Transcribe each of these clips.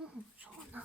うん、そうなん。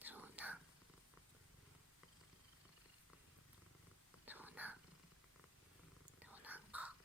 そうなん。そうなん。そうなんか。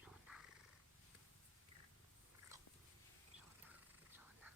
そうなん。そうなん。そうなん。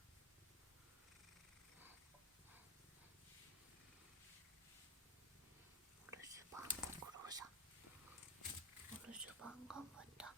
お留守番ご苦労さん。お留守番頑張った。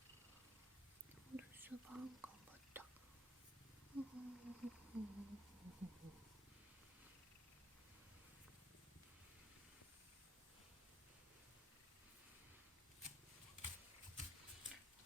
お留守番頑張った。お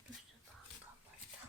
留守番頑張った。食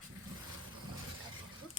べる？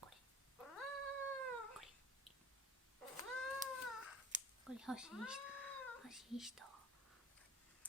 これ。これ。これ欲しい人。欲しい人。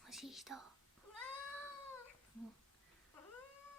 欲しい人。うん。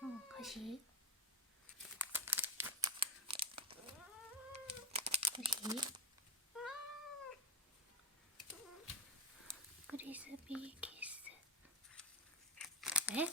うん、欲しい？欲しい？クリスピーキッス。え？え？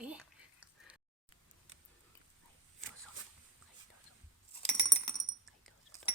え？どうぞ。はいどうぞ。はいどうぞどうぞ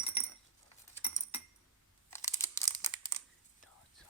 どうぞ。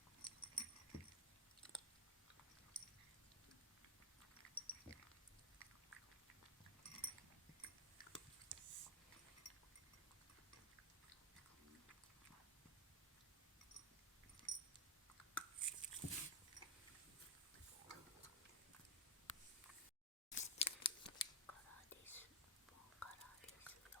カラーです。もうカラーですよ。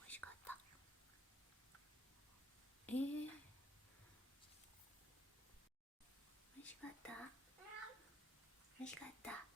美味しかった。美味しかった。美味しかった。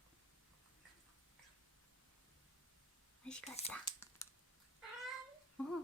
美味しかった。うん。う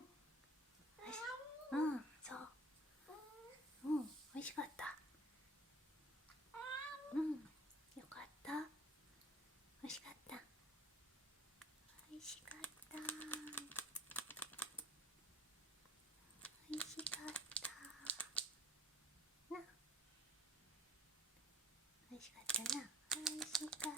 ん、そう。うん、美味しかった。